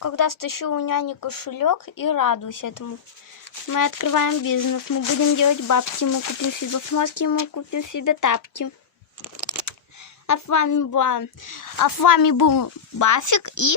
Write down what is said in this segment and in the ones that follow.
Когда стащу у няни кошелек и радуюсь этому. Мы открываем бизнес, мы будем делать бабки, мы купим себе смазки, мы купим себе тапки. А с вами был Бафик и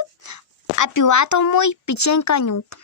оператор мой Печенька Нуб.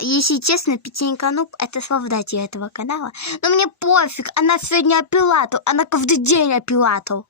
Если честно, Печенька Нуб — это создатель этого канала. Но мне пофиг, она сегодня оператор, она каждый день оператор.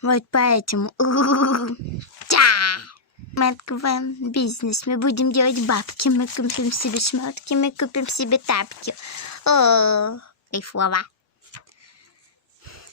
Вот поэтому. Мы открываем бизнес, мы будем делать бабки, мы купим себе шмотки, мы купим себе тапки. О, кайфово.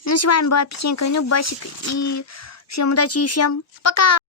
Ну, с вами была Печенька Нуб, Басик, и всем удачи и всем пока!